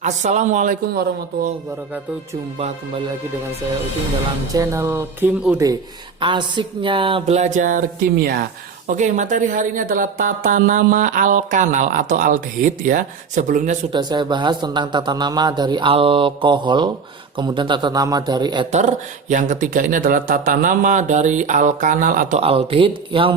Assalamualaikum warahmatullahi wabarakatuh. Jumpa kembali lagi dengan saya Udin dalam channel Kim Ude. Asiknya belajar kimia. Oke, materi hari ini adalah tata nama alkanal atau aldehid ya. Sebelumnya sudah saya bahas tentang tata nama dari alkohol, kemudian tata nama dari ether. Yang ketiga ini adalah tata nama dari alkanal atau aldehid yang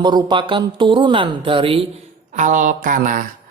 merupakan turunan dari alkana.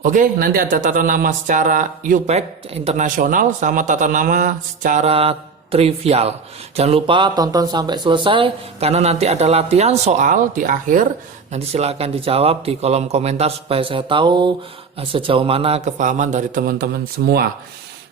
Oke, nanti ada tata nama secara UPEC internasional sama tata nama secara trivial. Jangan lupa tonton sampai selesai karena nanti ada latihan soal di akhir. Nanti silakan dijawab di kolom komentar supaya saya tahu sejauh mana kefahaman dari teman-teman semua.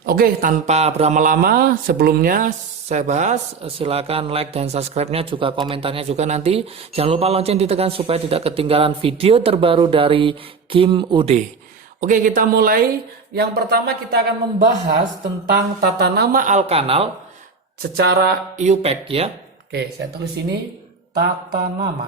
Oke, tanpa berlama-lama sebelumnya saya bahas, silakan like dan subscribe-nya juga, komentarnya juga nanti. Jangan lupa lonceng ditekan supaya tidak ketinggalan video terbaru dari Kim Ude. Oke, kita mulai. Yang pertama kita akan membahas tentang tata nama alkanal secara UPEC ya. Oke, saya tulis ini tata nama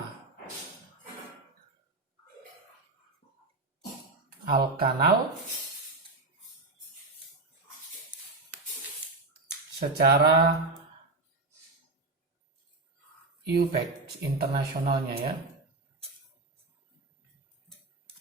alkanal secara UPEC internasionalnya ya.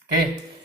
Oke.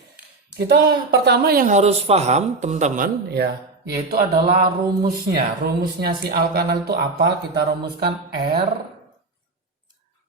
Kita pertama yang harus paham teman-teman ya, yaitu adalah rumusnya. Rumusnya si alkanal itu apa? Kita rumuskan R.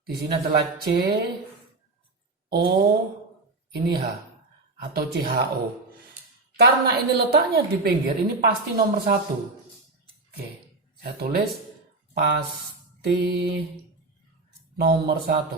Di sini adalah C, O, ini H atau CHO. Karena ini letaknya di pinggir, ini pasti nomor 1. Oke, saya tulis pasti nomor 1.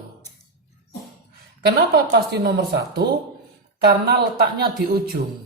Kenapa pasti nomor 1? Karena letaknya di ujung.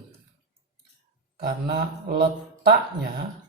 Karena letaknya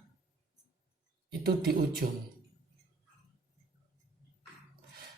itu di ujung.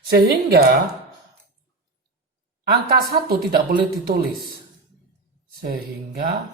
Sehingga angka 1 tidak boleh ditulis. Sehingga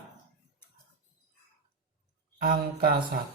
angka 1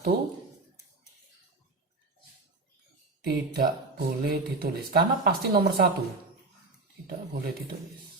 tidak boleh ditulis. Karena pasti nomor 1. Tidak boleh ditulis.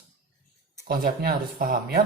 Konsepnya harus paham ya.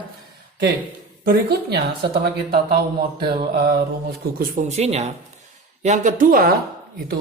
Oke, berikutnya setelah kita tahu model rumus gugus fungsinya, yang kedua itu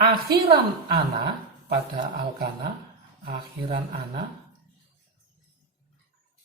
akhiran ana pada alkana, akhiran ana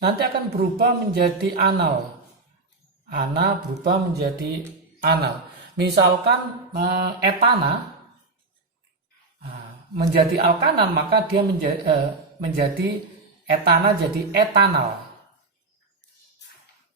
nanti akan berubah menjadi anal. Ana berubah menjadi anal. Misalkan etana menjadi alkana, maka dia menjadi etana jadi etanal.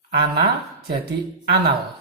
Ana jadi anal.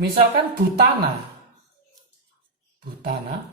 Misalkan butana. Butana,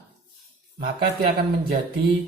maka dia akan menjadi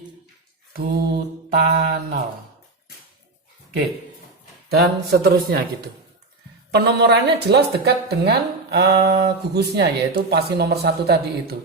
butanal. Oke. Dan seterusnya gitu. Penomorannya jelas dekat dengan gugusnya, yaitu pasti nomor 1 tadi itu.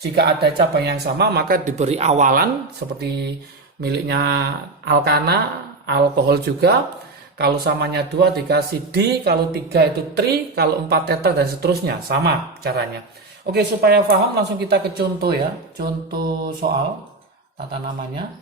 Jika ada cabang yang sama, maka diberi awalan seperti miliknya alkana, alkohol juga. Kalau samanya 2 dikasih di, kalau 3 itu tri, kalau 4 tetra dan seterusnya. Sama caranya. Oke, supaya paham langsung kita ke contoh ya. Contoh soal tata namanya.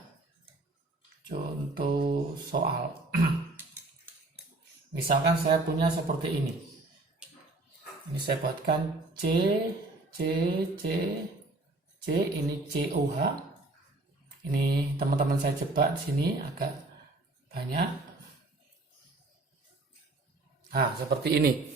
Contoh soal. Misalkan saya punya seperti ini. Ini saya buatkan C, ini COH. Ini teman-teman saya jebak di sini agak banyak. Nah, seperti ini.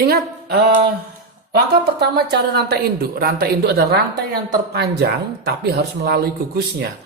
Ingat, langkah pertama cari rantai induk. Rantai induk adalah rantai yang terpanjang, tapi harus melalui gugusnya.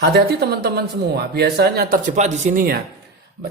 Hati-hati teman-teman semua. Biasanya terjebak di sininya.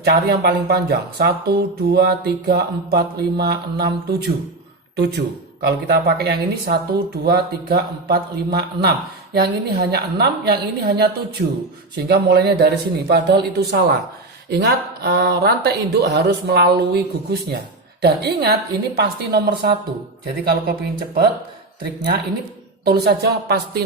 Cari yang paling panjang. 1, 2, 3, 4, 5, 6, 7. 7. Kalau kita pakai yang ini 1, 2, 3, 4, 5, 6. Yang ini hanya 6, yang ini hanya 7. Sehingga mulainya dari sini. Padahal itu salah. Ingat, rantai induk harus melalui gugusnya. Dan ingat, ini pasti nomor 1. Jadi kalau kepingin cepat, triknya ini tulis saja pasti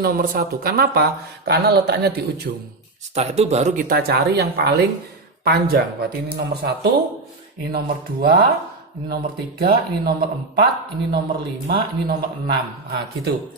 nomor 1. Kenapa? Karena letaknya di ujung. Setelah itu baru kita cari yang paling panjang. Berarti ini nomor 1, ini nomor 2, ini nomor 3, ini nomor 4, ini nomor 5, ini nomor 6. Nah, gitu.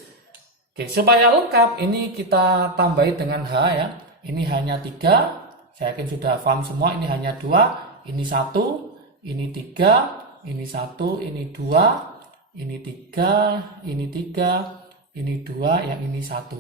Oke, supaya lengkap, ini kita tambahin dengan H ya. Ini hanya 3. Saya yakin sudah paham semua. Ini hanya 2, ini 1, ini 3, ini 1, ini 2, ini 3, ini 3, ini 2, yang ini 1.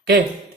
Oke.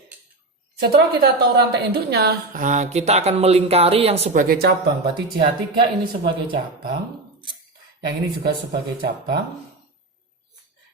Setelah kita tahu rantai induknya, nah, kita akan melingkari yang sebagai cabang. Berarti JH3 ini sebagai cabang, yang ini juga sebagai cabang,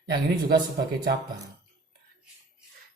yang ini juga sebagai cabang.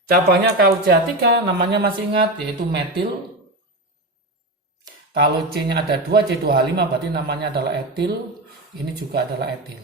Cabangnya kalau JH3 namanya masih ingat, yaitu metil. Kalau C-nya ada 2, C2H5 berarti namanya adalah etil, ini juga adalah etil.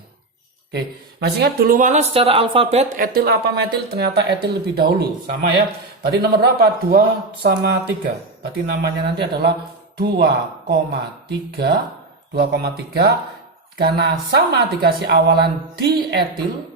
Oke, masih ingat dulu mana secara alfabet etil apa metil? Ternyata etil lebih dahulu, sama ya. Berarti nomor berapa? 2 sama 3. Berarti namanya nanti adalah 2,3. 2,3 karena sama dikasih awalan dietil.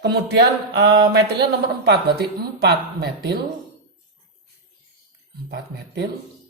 Kemudian metilnya nomor 4, berarti 4 metil. 4 metil.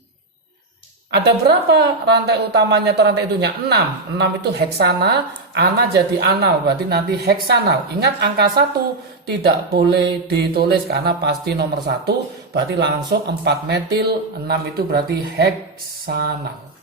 Ada berapa rantai utamanya atau rantai itunya? 6. 6 itu heksana, ana jadi anal, berarti nanti heksanal. Ingat angka 1 tidak boleh ditulis karena pasti nomor 1, berarti langsung 4 metil, 6 itu berarti heksanal.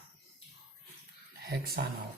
Heksanal.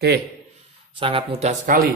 Oke, sangat mudah sekali.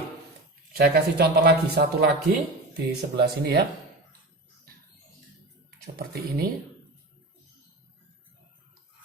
Saya kasih contoh lagi, satu lagi di sebelah sini ya. Seperti ini.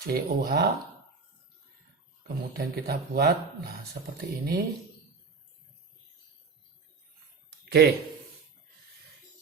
COH, kemudian kita buat, nah seperti ini. Oke,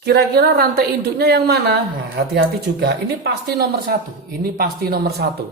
kira-kira rantai induknya yang mana? Nah, hati-hati juga, ini pasti nomor 1, ini pasti nomor 1.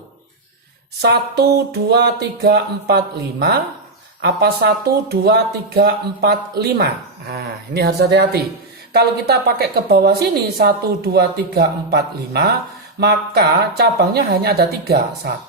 1, 2, 3, 4, 5, apa 1, 2, 3, 4, 5? Nah, ini harus hati-hati. Kalau kita pakai ke bawah sini, 1, 2, 3, 4, 5, maka cabangnya hanya ada 3. 1,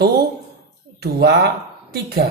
2, 3.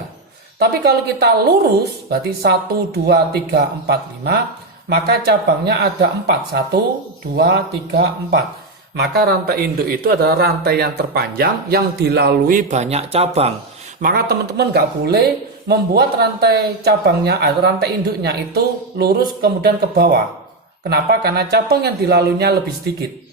Tapi kalau kita lurus, berarti 1, 2, 3, 4, 5, maka cabangnya ada 4. 1, 2, 3, 4. Maka rantai induk itu adalah rantai yang terpanjang yang dilalui banyak cabang. Maka teman-teman nggak boleh membuat rantai cabangnya atau rantai induknya itu lurus kemudian ke bawah. Kenapa? Karena cabang yang dilaluinya lebih sedikit.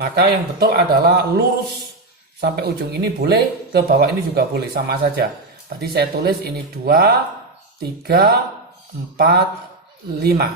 Maka yang betul adalah lurus sampai ujung ini boleh, ke bawah ini juga boleh, sama saja. Tadi saya tulis ini 2, 3, 4, 5.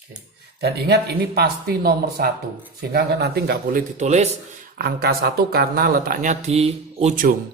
Oke. Dan ingat ini pasti nomor 1. Sehingga nanti nggak boleh ditulis angka 1 karena letaknya di ujung.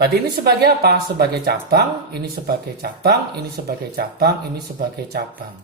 Berarti ini sebagai apa? Sebagai cabang, ini sebagai cabang, ini sebagai cabang, ini sebagai cabang.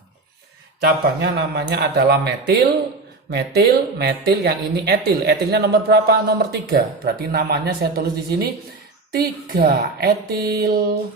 Cabangnya namanya adalah metil, yang ini etil. Etilnya nomor berapa? Nomor 3. Berarti namanya saya tulis di sini 3 etil.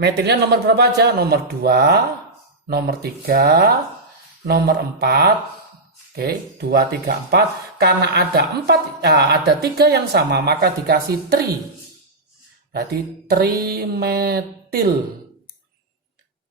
Metilnya nomor berapa aja? Nomor 2, nomor 3, nomor 4. Oke, 2, 3, 4. Karena ada 4, ada 3 yang sama, maka dikasih tri. Berarti trimetil.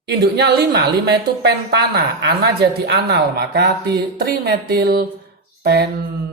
Induknya 5 itu pentana, ana jadi anal, maka trimetil pentanal.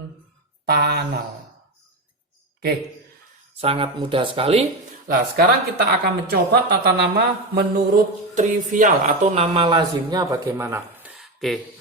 Oke, sangat mudah sekali. Nah, sekarang kita akan mencoba tata nama menurut trivial atau nama lazimnya bagaimana. Oke,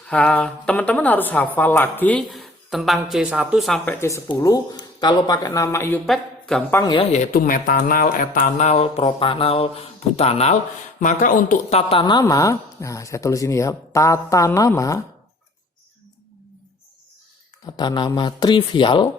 teman-teman harus hafal lagi tentang C1 sampai C10. Kalau pakai nama IUPAC gampang ya, yaitu metanal, etanal, propanal, butanal. Maka untuk tata nama, nah saya tulis ini ya, tata nama trivial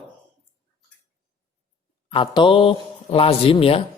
atau lazim ya,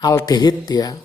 aldehid ya.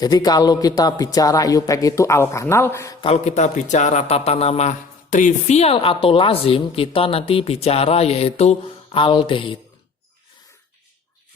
Jadi kalau kita bicara IUPAC itu alkanal, kalau kita bicara tata nama trivial atau lazim, kita nanti bicara yaitu aldehid.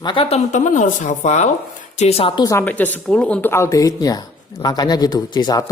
Maka teman-teman harus hafal C1 sampai C10 untuk aldehidnya. Langkahnya gitu, C1,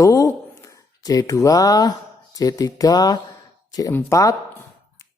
C2, C3, C4,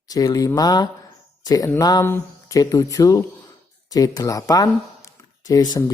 C5, C6, C7, C8, C9,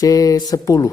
C10.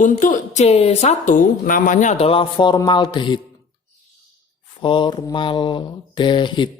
Untuk C1 namanya adalah formaldehid. Formaldehid.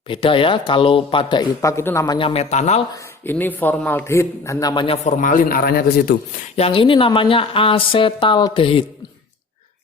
Beda ya, kalau pada IUPAC itu namanya metanal, ini formaldehid, dan namanya formalin, arahnya ke situ. Yang ini namanya asetaldehid.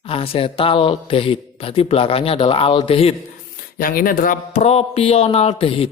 Asetaldehid, berarti belakangnya adalah aldehid. Yang ini adalah propionaldehid.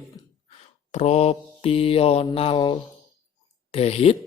propionaldehid.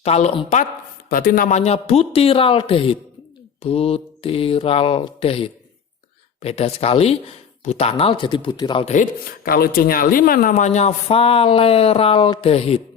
Kalau 4 berarti namanya butyraldehid. Butyraldehid. Beda sekali, butanal jadi butyraldehid. Kalau C-nya 5 namanya valeraldehid.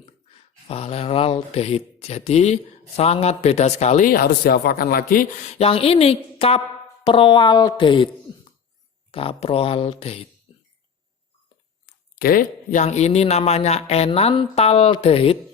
Valeraldehid. Jadi sangat beda sekali, harus dihafalkan lagi. Yang ini caproaldehid. Caproaldehid. Oke, yang ini namanya enantaldehid.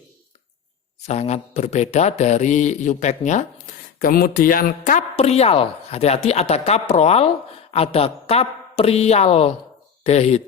Sangat berbeda dari UPEC-nya. Kemudian kaprial. Hati-hati, ada kaproal, ada kaprialdehid.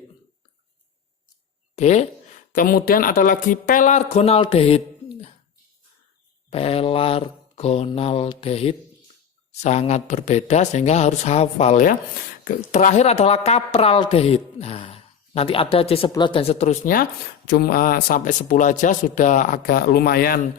Oke. Kemudian ada lagi pelargonaldehid. Pelargonaldehid sangat berbeda sehingga harus hafal ya. Terakhir adalah kapraldehid. Nah, nanti ada C11 dan seterusnya. Cuma sampai 10 aja sudah agak lumayan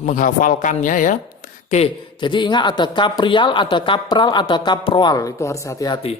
menghafalkannya ya. Oke, jadi ingat ada kaprial, ada kapral, ada kaproal. Itu harus hati-hati.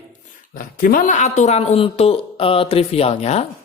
Nah, gimana aturan untuk trivialnya?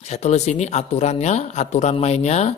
Saya tulis ini aturannya, aturan mainnya.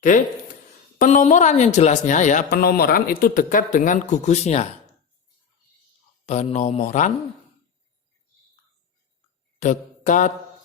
Oke, penomoran yang jelasnya ya, penomoran itu dekat dengan gugusnya. Penomoran dekat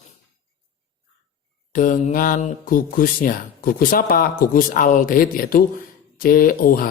dengan gugusnya. Gugus apa? Gugus aldehid yaitu COH.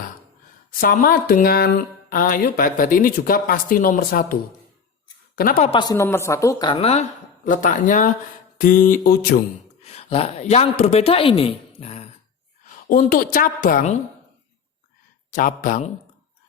Sama dengan UPEC, berarti ini juga pasti nomor 1. Kenapa pasti nomor 1? Karena letaknya di ujung. Nah, yang berbeda ini, nah, untuk cabang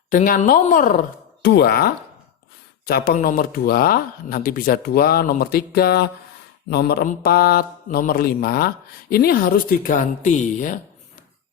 dengan nomor 2, cabang nomor 2, nanti bisa 2, nomor 3, nomor 4, nomor 5, ini harus diganti ya.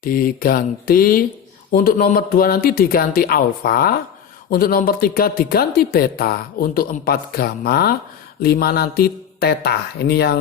Diganti, untuk nomor 2 nanti diganti alfa, untuk nomor 3 diganti beta, untuk 4 gamma, 5 nanti theta. Ini yang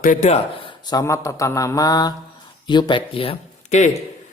beda sama tata nama UPEC ya. Oke,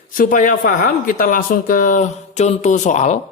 supaya paham kita langsung ke contoh soal.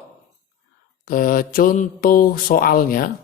Ke contoh soalnya.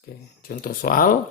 Oke, contoh soal.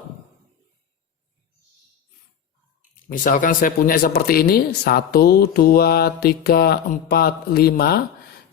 Misalkan saya punya seperti ini, 1, 2, 3, 4, 5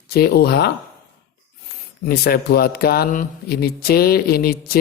COH. Ini saya buatkan, ini C, ini C.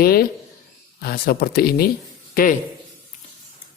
Nah, seperti ini. Oke.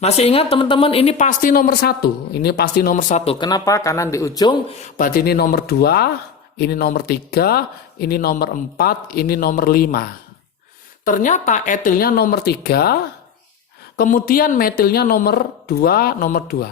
Masih ingat teman-teman, ini pasti nomor 1. Ini pasti nomor 1. Kenapa? Karena di ujung, berarti ini nomor 2, ini nomor 3, ini nomor 4, ini nomor 5. Ternyata etilnya nomor 3, kemudian metilnya nomor 2, nomor 2.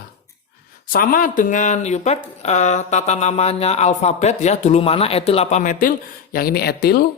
Sama dengan UPEC, tata namanya alfabet ya. Dulu mana etil apa metil? Yang ini etil,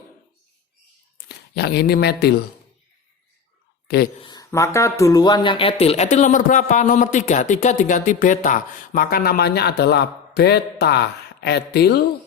yang ini metil. Oke, maka duluan yang etil. Etil nomor berapa? Nomor 3. 3 diganti beta. Maka namanya adalah beta etil.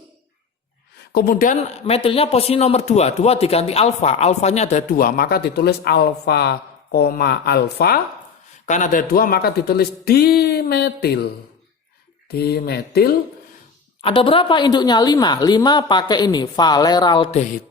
Kemudian metilnya posisi nomor 2. 2 diganti alfa. Alfanya ada 2. Maka ditulis alfa, alfa. Karena ada 2 maka ditulis dimetil. Dimetil. Ada berapa induknya? 5. 5 pakai ini, valeraldehid.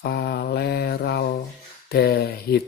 Valeraldehid.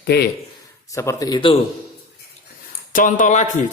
Oke, seperti itu. Contoh lagi.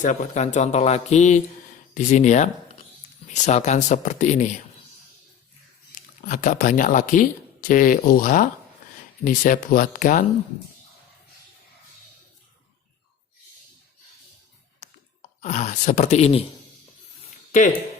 Saya buatkan contoh lagi di sini ya. Misalkan seperti ini. Agak banyak lagi. COH. Ini saya buatkan. Seperti ini. Oke.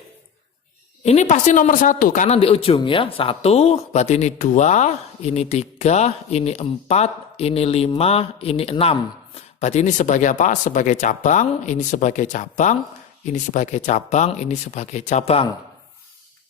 Ini pasti nomor 1 karena di ujung ya. 1, berarti ini 2, ini 3, ini 4, ini 5, ini 6. Berarti ini sebagai apa? Sebagai cabang, ini sebagai cabang, ini sebagai cabang, ini sebagai cabang.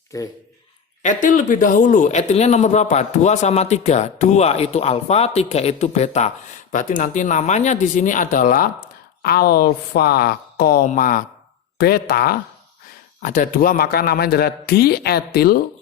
Oke. Etil lebih dahulu. Etilnya nomor berapa? 2 sama 3. 2 itu alfa, 3 itu beta. Berarti nanti namanya di sini adalah alfa, beta. Ada 2 maka namanya adalah dietil.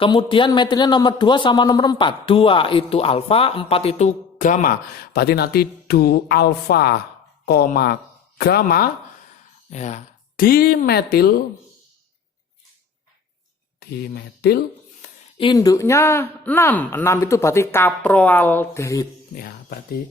Kemudian metilnya nomor 2 sama nomor 4. 2 itu alfa, 4 itu gamma. Berarti nanti alfa, gamma ya, dimetil. Induknya 6. 6 itu berarti kaproaldehid. Ya, berarti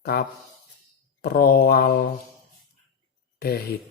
kaproaldehid.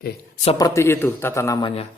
Oke, seperti itu tata namanya.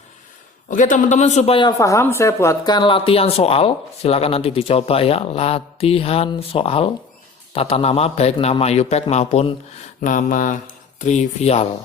Oke teman-teman, supaya paham saya buatkan latihan soal. Silakan nanti dicoba ya, latihan soal tata nama baik nama IUPAC maupun nama trivial.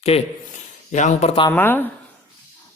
Oke, yang pertama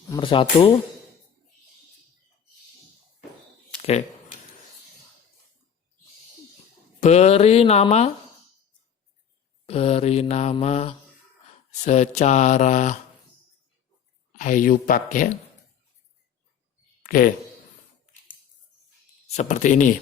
nomor 1. Oke. Beri nama secara IUPAC ya. Oke. Seperti ini.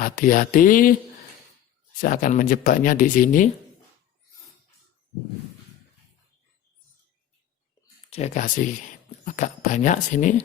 Hati-hati, saya akan menjebaknya di sini. Saya kasih agak banyak sini.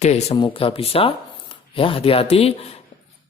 Oke, semoga bisa. Ya, hati-hati.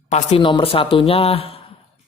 Pasti nomor 1-nya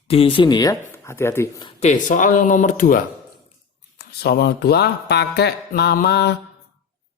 di sini ya. Hati-hati. Oke, soal yang nomor 2. Soal nomor 2 pakai nama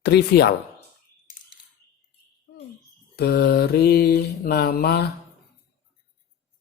trivial. Beri nama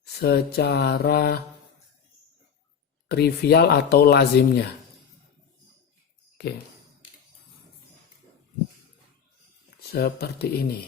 secara trivial atau lazimnya. Oke. Seperti ini.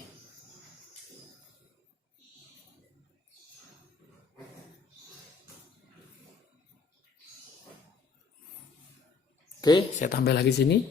Oke, saya tambah lagi sini.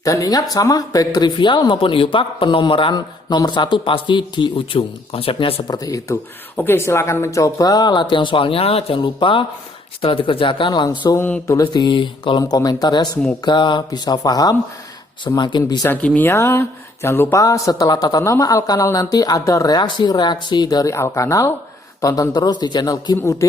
Dan ingat sama baik trivial maupun IUPAC penomoran nomor 1 pasti di ujung. Konsepnya seperti itu. Oke, silakan mencoba latihan soalnya. Jangan lupa setelah dikerjakan langsung tulis di kolom komentar ya. Semoga bisa paham. Semakin bisa kimia. Jangan lupa setelah tata nama alkanal nanti ada reaksi-reaksi dari alkanal. Tonton terus di channel Kim UD.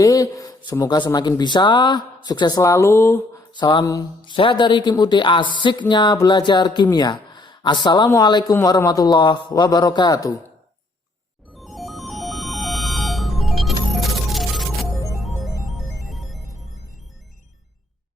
Semoga semakin bisa. Sukses selalu. Salam sehat dari Kim UD, asiknya belajar kimia. Assalamualaikum warahmatullahi wabarakatuh.